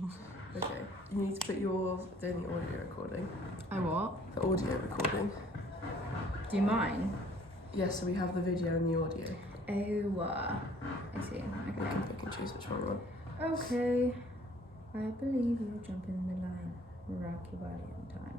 Okay. You need to put yours in the audio recording. I what? The audio recording. Do you mind? Yes, so we have the video and the audio. Oh, I see. We Okay. can pick and choose which one we want. Okay. I believe you'll jump in the line. Rock your body in time.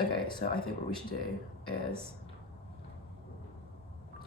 Okay, so I think what we should do is,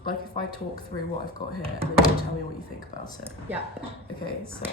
like, if I talk through what I've got here and then you tell me what you think about it. Yeah. Okay, so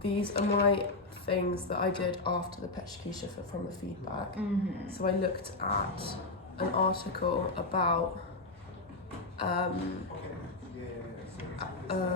these are my things that I did after the Petrikisha from the feedback. Mm-hmm. So I looked at an article about,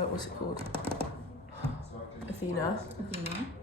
what's it called? Athena,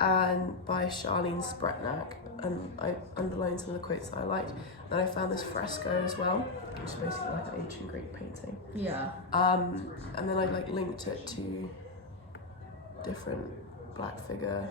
and by Charlene Spretnak, and I underlined some of the quotes that I liked. Then I found this fresco as well, which is basically like an ancient Greek painting. Yeah. And then I like linked it to different black figure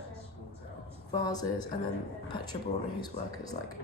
vases, and then Petra Borna, whose work is like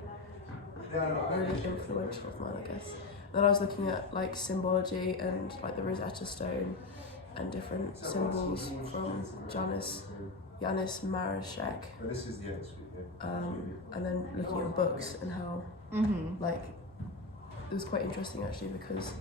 really influential of mine, I guess. And then I was looking at like symbology and like the Rosetta Stone and different symbols from Janis Marashek. And then looking at books and how like it was quite interesting actually because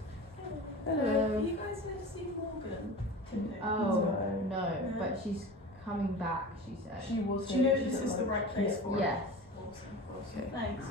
Hello. You guys here to see Morgan? Oh no, but she's coming back. She said. she was. Do you know this is the right place for it? Yes. Awesome. Okay. Thanks.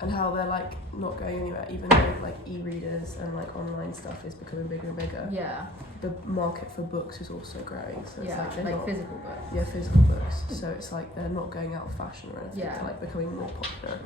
And how they're like not going anywhere, even though like e-readers and like online stuff is becoming bigger and bigger. Yeah. The market for books is also growing, so it's Yeah. like they're Like not, physical books. yeah, physical books. So it's like they're not going out of fashion or anything. Yeah. They're like becoming more popular,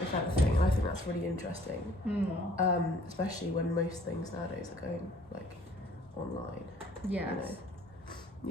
if anything. And I think that's really interesting. Especially when most things nowadays are going like online. Yes. You know?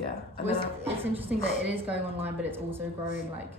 Yeah. And Well, then it's interesting that it is going online, but it's also growing like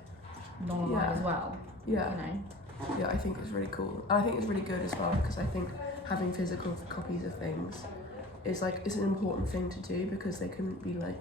non-online Yeah. as well. yeah. You know. Yeah, I think it's really cool. And I think it's really good as well because I think having physical copies of things is like it's an important thing to do because they can be like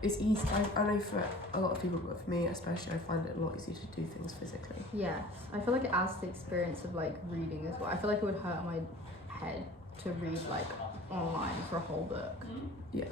it's easy. I know for a lot of people, but for me especially, I find it a lot easier to do things physically. Yes, I feel like it adds to the experience of like reading as well. I feel like it would hurt my head to read like online for a whole book. Yeah.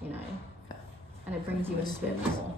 You know. Yeah. And it brings you into it more.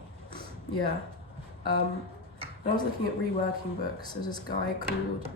Yeah. When I was looking at reworking books, there's this guy called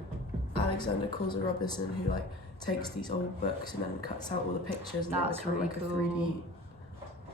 Alexander Corza Robinson who like takes these old books and then cuts out all the pictures and That's they become really like cool. a 3D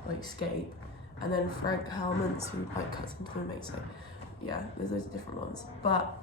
like scape. And then Frank Hellmans who like cuts into them and makes like, yeah, there's loads of different ones. But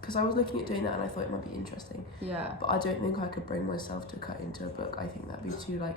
because I was looking at doing that and I thought it might be interesting, Yeah. but I don't think I could bring myself to cut into a book. I think that'd be too like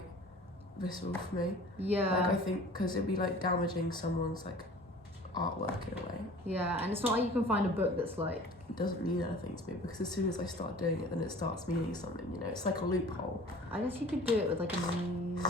visceral for me. Yeah. Like I think because it'd be like damaging someone's like artwork in a way. Yeah, and it's not like you can find a book that's like. It doesn't mean anything to me because as soon as I start doing it, then it starts meaning something. You know, it's like a loophole. I guess you could do it with like a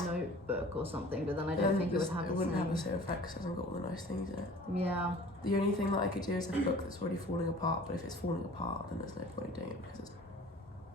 notebook or something, but then I don't think it would have. It wouldn't have the same effect because it hasn't got all the nice things in it. Yeah. The only thing that I could do is a book that's already falling apart. But if it's falling apart, then there's no point doing it because it's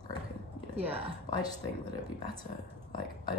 broken. You know? Yeah. But I just think that it would be better. Like I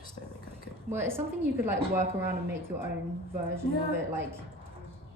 just don't think I could. Well, it's something you could like work around and make your own version of Yeah. it, like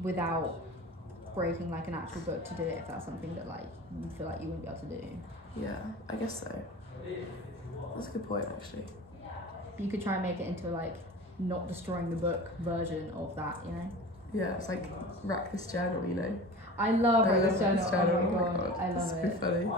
without breaking like an actual book to do it. If that's something that like you feel like you wouldn't be able to do, Yeah, I guess so. That's a good point actually. you could try and make it into like not destroying the book version of that. You know. Yeah, it's like rack this journal. You know. I love I this love journal. this Oh my god, I It's love so it. funny.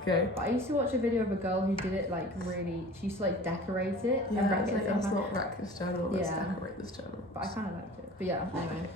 Okay. But I used to watch a video of a girl who did it like really. She used to like decorate it and Yeah, rack it's it. like, at the let's same time. not rack this journal, let's Yeah. decorate this journal. But I kind of liked it. But yeah, anyway.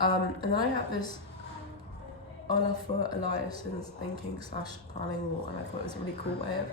And then I have this Olafur Eliasson's thinking / planning wall, and I thought it was a really cool way of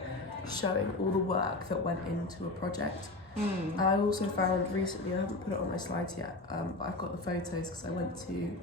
showing all the work that went into a project. And I also found recently, I haven't put it on my slides yet, but I've got the photos because I went to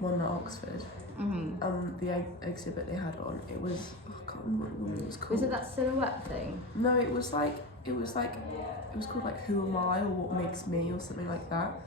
one at Oxford. The exhibit they had on, it was, I can't remember what it was called. Was it that silhouette thing? No, it was called like Who Am I or What Makes Me or something like that.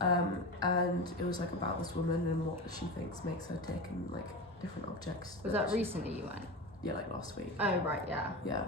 And it was like about this woman and what she thinks makes her tick and like different objects. Was that recently you went? Yeah, like last week. Oh right, yeah. Yeah.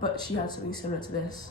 But she had something similar to this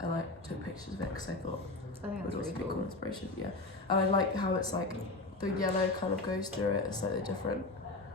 and I took pictures of it because I thought I think it would that's also really be cool cool. inspiration. Yeah. And I like how it's like the yellow kind of goes through it. It's like the different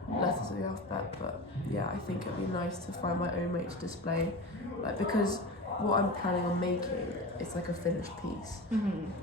letters of the alphabet. But yeah, I think it'd be nice to find my own way to display, like because what I'm planning on making, it's like a finished piece.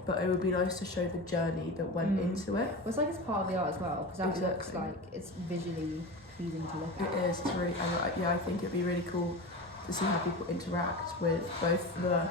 But it would be nice to show the journey that went into it. Well, it's like it's part of the art as well, because that looks Exactly. like it's visually pleasing to look at. It is. It's really, and yeah, I think it'd be really cool to see how people interact with both the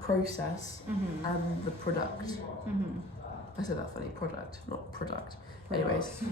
process and the product. I said that funny, product, not product. Anyways,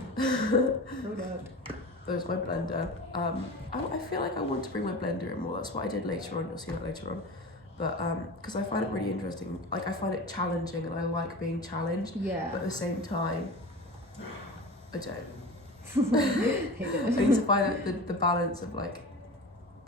there's my blender. I feel like I want to bring my blender in more. That's what I did later on. You'll see that later on. But because I find it really interesting. Like I find it challenging, and I like being challenged. Yeah. But at the same time, I don't. I need to find the balance of like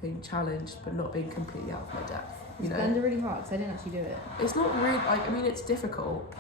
being challenged but not being completely out of my depth. Is blender really hard? Because I didn't actually do it. It's not really like, I mean, it's difficult,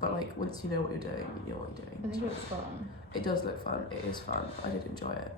but like once you know what you're doing, you know what you're doing. I think it looks fun. It does look fun. It is fun. I did enjoy it.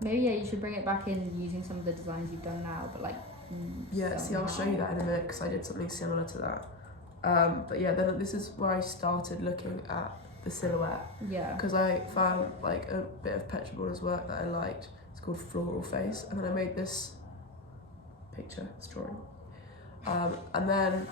Maybe you should bring it back in using some of the designs you've done now, but like. Yeah. See, I'll show you that in a minute because I did something similar to that. But yeah, then this is where I started looking at the silhouette. Yeah. Because I found like a bit of Petrobras work that I liked. It's called Floral Face, and then I made this picture, this drawing. And then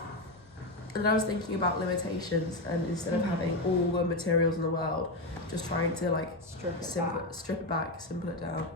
I was thinking about limitations, and instead of having all the materials in the world, just trying to like strip it back, simple it down.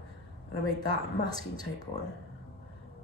And I made that masking tape one. And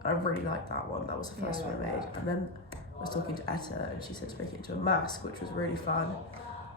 I really liked that one. That was the first one I made. And then I was talking to Etta, and she said to make it into a mask, which was really fun.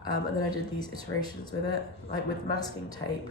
And then I did these iterations with it, like with masking tape,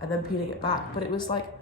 and then peeling it back. But it was like,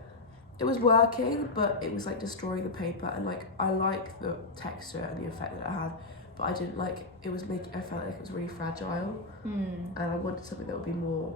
it was working, but it was like destroying the paper. And like, I like the texture and the effect that it had, but I didn't like, I felt like it was really fragile. And I wanted something that would be more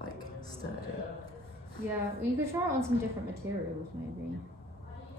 like sturdy. Yeah, well, you could try it on some different materials maybe.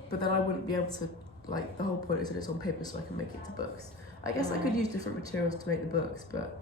But then I wouldn't be able to, like, the whole point is that it's on paper so I can make it to books. I guess I could use different materials to make the books, but...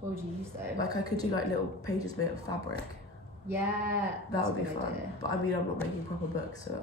What would you use though? Like, I could do like little pages made of fabric. Yeah, That would be fun. Idea. But I mean, I'm not making proper books, so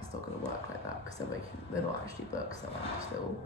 it's not going to work like that, because they're not actually books, they're like just little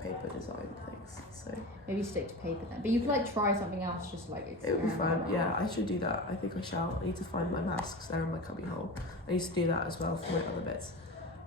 paper design things, so... Maybe stick to paper then. But you could like try something else, just like It would be experiment. fun, yeah, I should do that. I think I shall. I need to find my masks, they're in my cubby hole. I need to do that as well for my other bits.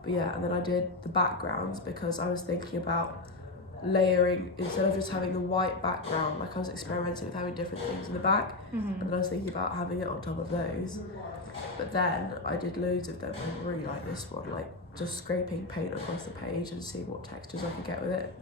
But yeah, and then I did the backgrounds because I was thinking about layering, instead of just having the white background, like I was experimenting with having different things in the back, and then I was thinking about having it on top of those. But then I did loads of them. I really like this one, like just scraping paint across the page and seeing what textures I could get with it.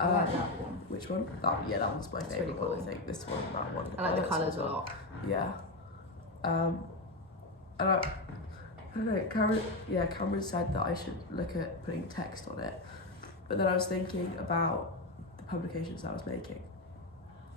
I like that one. Which one? That one's my favourite really cool. one, I think. This one, that one. I like the this colours one. a lot. Yeah. And I don't know, Cameron said that I should look at putting text on it. But then I was thinking about the publications I was making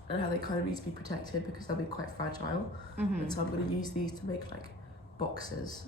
and how they kind of need to be protected because they'll be quite fragile. And so I'm going to use these to make like boxes,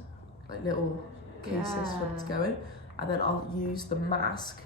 like little cases for them to go in. And then I'll use the mask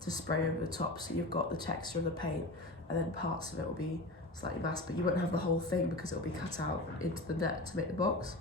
to spray over the top, so you've got the texture of the paint, and then parts of it will be slightly masked, but you won't have the whole thing because it'll be cut out into the net to make the box.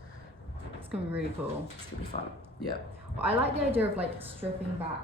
It's gonna be really cool. It's gonna be fun. Yeah. Well, I like the idea of like stripping back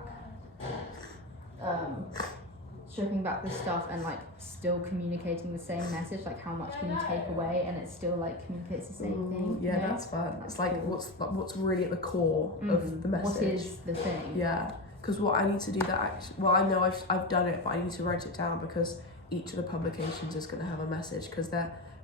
the stuff and like still communicating the same message. Like how much can you take away and it still like communicates the same thing. Yeah, you know? that's fun. That's it's like cool. what's really at the core of the message. What is the thing? Yeah, because what I need to do I know I've done it, but I need to write it down because each of the publications is going to have a message, because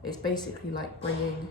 it's basically like bringing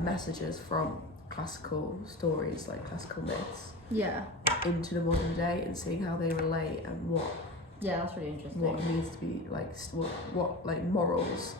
messages from classical stories, like classical myths, into the modern day and seeing how they relate and what that's really interesting. what needs to be like what like morals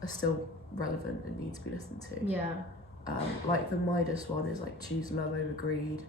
are still relevant and need to be listened to. Like the Midas one is like choose love over greed,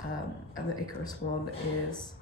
and the Icarus one is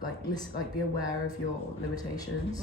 like be aware of your limitations.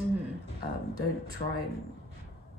Don't try and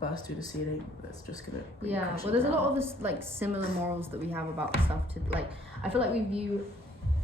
burst through the ceiling. That's just gonna well, there's a lot of this like similar morals that we have about stuff to like. I feel like we view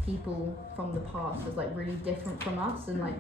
people from the past as like really different from us, and like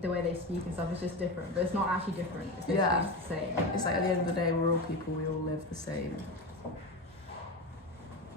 the way they speak and stuff is just different, but it's not actually different. It's just the same. It's like at the end of the day, we're all people. We all live the same.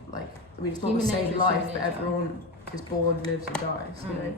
Like, I mean, it's not Human the same nature is life, human but nature. everyone is born, lives, and dies. You know,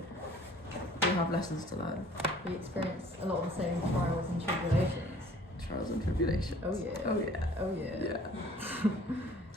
we have lessons to learn. We experience a lot of the same trials and tribulations. trials and tribulations. Oh yeah. Oh yeah. Oh yeah. Yeah.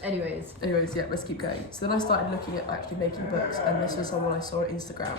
Anyways. Yeah, let's keep going. So then I started looking at actually making books, and this was someone I saw on Instagram,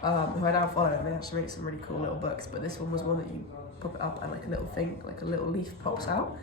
who I now follow, and they actually make some really cool little books. But this one was one that you pop it up and like a little thing, like a little leaf pops out.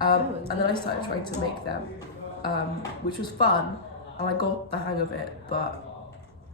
And then I started trying to make them, which was fun, and I got the hang of it, but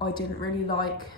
I didn't really like.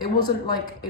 It wasn't right. Do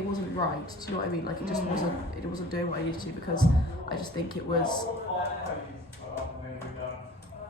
you know what I mean? Like it just wasn't doing what I needed to, because I just think it was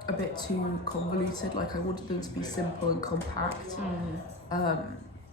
a bit too convoluted. Like I wanted them to be simple and compact,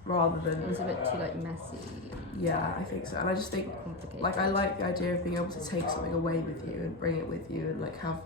rather than. It was a bit too like messy. Yeah, I think so. And I just think, Complicated. like, I like the idea of being able to take something away with you and bring it with you, and like have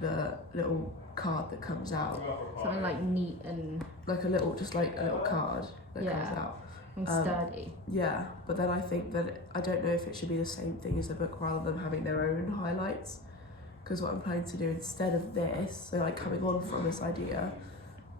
the little card that comes out, Something like neat and like a little card that comes out. and sturdy. Yeah, but then I think that I don't know if it should be the same thing as a book rather than having their own highlights. Because what I'm planning to do instead of this, so like coming on from this idea,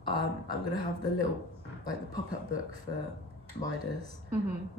I'm gonna have the little, like the pop-up book for Midas,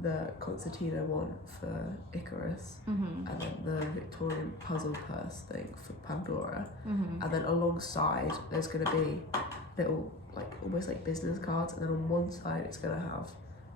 the concertina one for Icarus, and then the Victorian puzzle purse thing for Pandora, and then alongside there's gonna be little like almost like business cards, and then on one side it's gonna have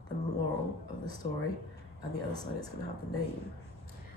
the moral of the story, and the other side it's gonna have the name,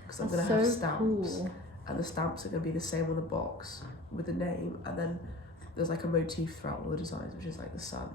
because I'm gonna have stamps. Cool. And the stamps are going to be the same on the box with the name, and then there's like a motif throughout all the designs, which is like the sun,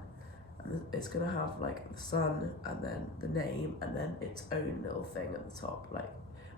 and it's going to have like the sun and then the name and then its own little thing at the top. Like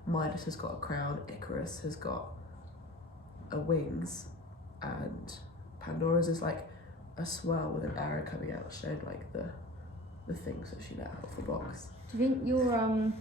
Midas has got a crown, Icarus has got a wings, and Pandora's is like a swirl with an arrow coming out showing like the things that she let out of the box. Do you think your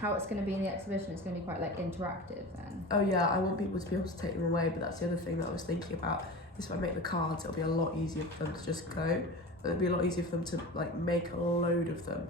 how it's going to be in the exhibition is going to be quite like interactive then? Oh yeah, I want people to be able to take them away, but that's the other thing that I was thinking about, is if I make the cards, it'll be a lot easier for them to just go. It'll be a lot easier for them to like make a load of them,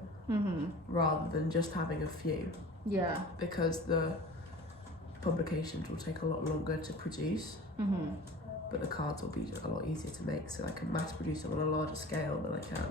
rather than just having a few. Yeah. Because the publications will take a lot longer to produce, but the cards will be a lot easier to make, so I can mass produce them on a larger scale than I can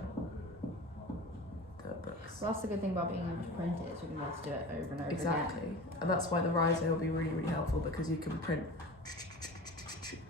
the books. Well, that's the good thing about being able to print it, is we can be able to do it over and over Exactly. again. And that's why the Riser will be really, really helpful, because you can print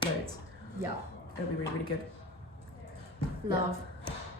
loads. Yeah. It'll be really, really good. Love.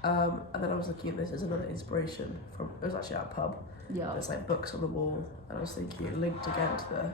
And then I was looking at this as another inspiration from, it was actually at a pub. Yeah. There's like books on the wall, and I was thinking it linked again to the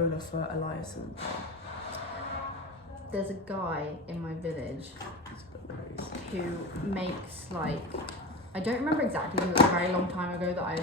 Olafur Eliasson thing. There's a guy in my village who makes like, I don't remember exactly, it was a very long time ago that I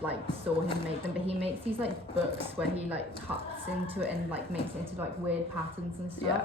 like saw him make them, but he makes these like books where he like cuts into it and like makes it into like weird patterns and stuff. Yeah.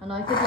And I could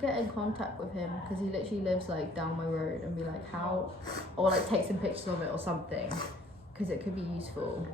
get in contact with him, because he literally lives like down my road, and be like, how, or like take some pictures of it or something, because it could be useful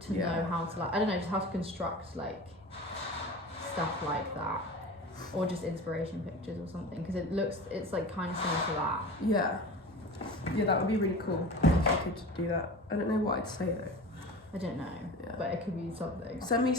to know how to like, I don't know, just how to construct like stuff like that, or just inspiration pictures or something, because it's like kind of similar to that. Yeah, that would be really cool if I could do that. I don't know what I'd say though. I don't know, but it could be something. Send me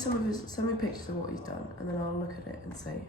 pictures of what he's done, and then I'll look at it and say.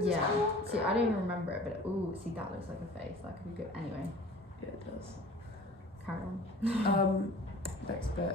Yeah. See, I don't even remember it, but see, that looks like a face. That could be good. Anyway. Yeah, it does. Carry on. Next bit.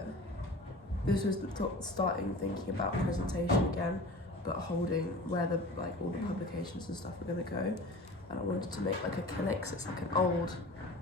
This was starting thinking about presentation again, but holding where the like all the publications and stuff are gonna go, and I wanted to make like a calyx. It's like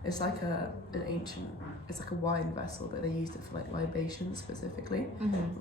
it's like an ancient. It's like a wine vessel, but they used it for like libation specifically.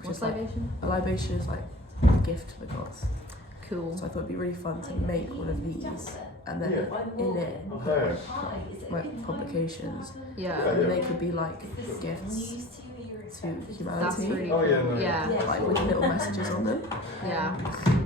What's libation? A libation is like a gift to the gods. Cool. So I thought it'd be really fun to make one of these, and then in it put like publications. Yeah. And they could be like gifts to humanity. That's really cool. Yeah. Like with little messages on them. Yeah.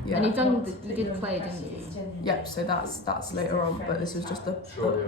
Yeah. And you did play, didn't you? Yep. So that's later on, but this was just the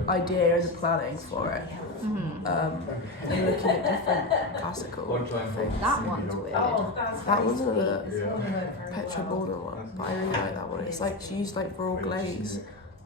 idea and the planning for it. And looking at different classical things. That one's weird. That was the Petra Border one, but I really like that one. It's like she used like raw glaze,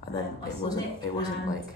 and then it wasn't like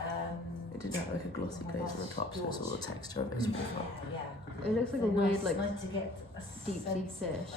it didn't have like a glossy glaze on the top, so it's all the texture of it. It's really fun. It looks like a weird like deep sea fish.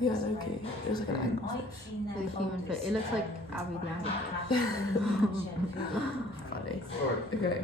Yeah, okay. It was like an anglerfish. With a human fish. It looks like Abby the anglerfish. Funny. Okay.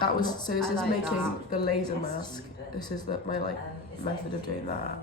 That was so. This is like making that. the laser mask this is my like method of doing that.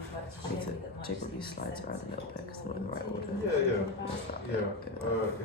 I need to jiggle these slides around a little bit because they're not in the right order.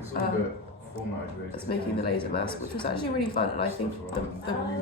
It's all a bit formatted. Really. That's making the laser mask, which was actually really fun, and I think the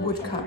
woodcut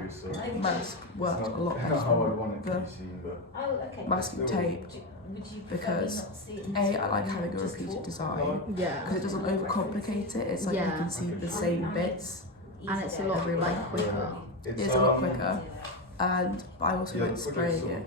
mask worked a lot better than the masking tape because I like having a repeated design because it doesn't overcomplicate it. It's like you can see the same bits, and it's a lot like quicker. It's a lot quicker. And I also like spraying it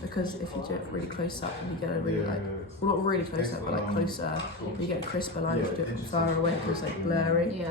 because if you do it really close up and you get a really well not really close up but like closer, you get a crisper line. If you do it from far away, it feels like blurry.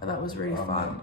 And that was really fun.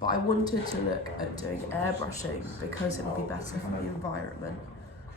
But I wanted to look at doing airbrushing because it would be better for the environment.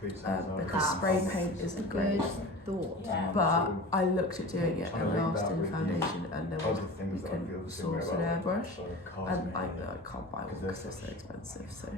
Because spray paint isn't great. Thought. But I looked at doing it and asked in foundation, and there was we can source an airbrush, and I can't buy one because they're so expensive. So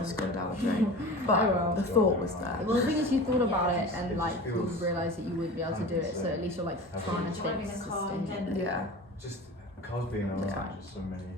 just gone down the drain. But the thought was there. Well, the thing is, you thought about it and like you realised that you wouldn't be able to do it. So at least you're like trying to think sustainably. Just cars being around just so many.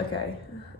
Okay.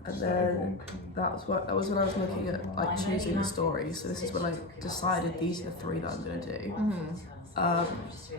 And then that was when I was looking at like choosing the stories. So this is when I decided these are the 3 that I'm gonna do.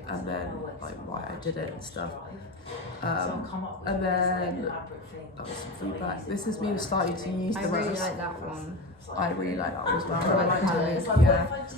And then like why I did it and stuff. And then that was some feedback. This is me starting to use the I really like that one. I really like that one as well. I like the it.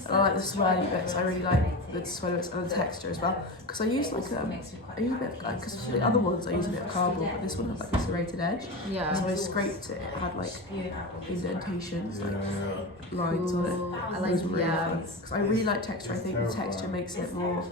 And I like the swirly bits. I really like the swirly bits and the texture as well. Because I use like I use a bit of because for the other ones I use a bit of cardboard, but this one had like a serrated edge. So I scraped it. It had like indentations, like lines on it. I like because I really like texture. I think the texture makes it more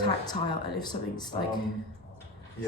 tactile, and if something's like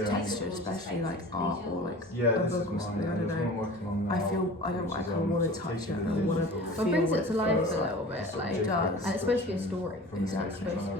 texture, especially like art or like a book or something, I don't know. I feel I kind of want to touch it and I want to feel. It brings it to life a little bit, like it does, and it's supposed to be a story. Exactly. It's supposed to be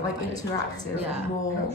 like interactive, more.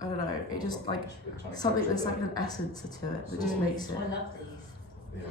I don't know. It just like something. There's like an essence to it that just makes it.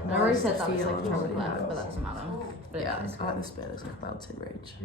I already said that was like trouble left, but that doesn't matter. But I like the spin. It's like a mountain range.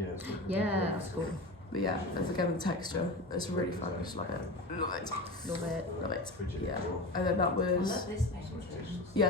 Yeah, that's cool. But yeah, and again the texture, it's really fun. I just love it. Love it. Yeah. And then that was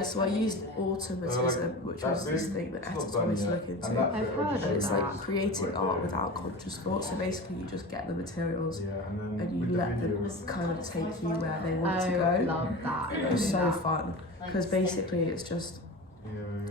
so I used automatism, which was this thing that editors always look into. I've heard of It's that. like creating art without conscious thought. So basically, you just get the materials and you let them kind of take you where they want to go. I love that. It was so fun because basically it's just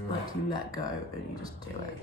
like you let go and you just do it.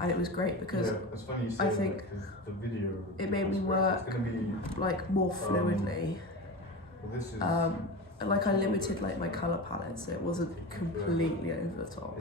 And it was great because I think it made me work like more fluidly. Like I limited like my colour palette, so it wasn't completely over the top,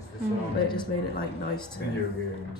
but it just made it like nice to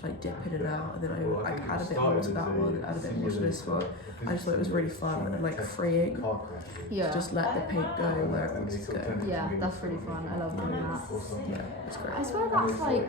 like dip in and out, and then I like add a bit more to that one and add a bit more to this one. I just thought it was really fun and like freeing to just let the paint go where it wants to go. Yeah, that's really fun. I love doing that. Yeah, it's great. I swear that's like,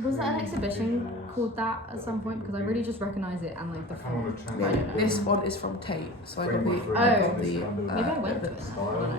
was that an exhibition called that at some point? Because I really just recognise it and like the font. This one is from Tate, so I got the maybe I went to it.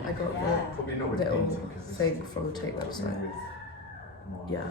I got the little thing from the Tate website. Yeah.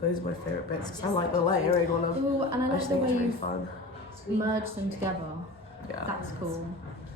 Those are my favourite bits because I like the layering on them. Ooh, and I like just the think way it's really you've fun. merged them together. Yeah. That's cool.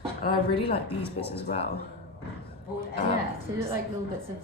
And I really like these bits as well. Yeah, so they look like little bits of.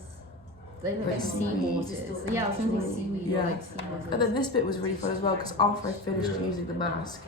They look like seaweed. seahorses. Yeah, I was going to say seaweed or like seahorses. And then this bit was really fun as well because after I finished using the mask,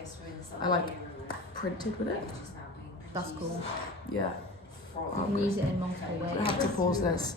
I like printed with it. That's cool. Yeah. You can use it in multiple ways. I have to pause this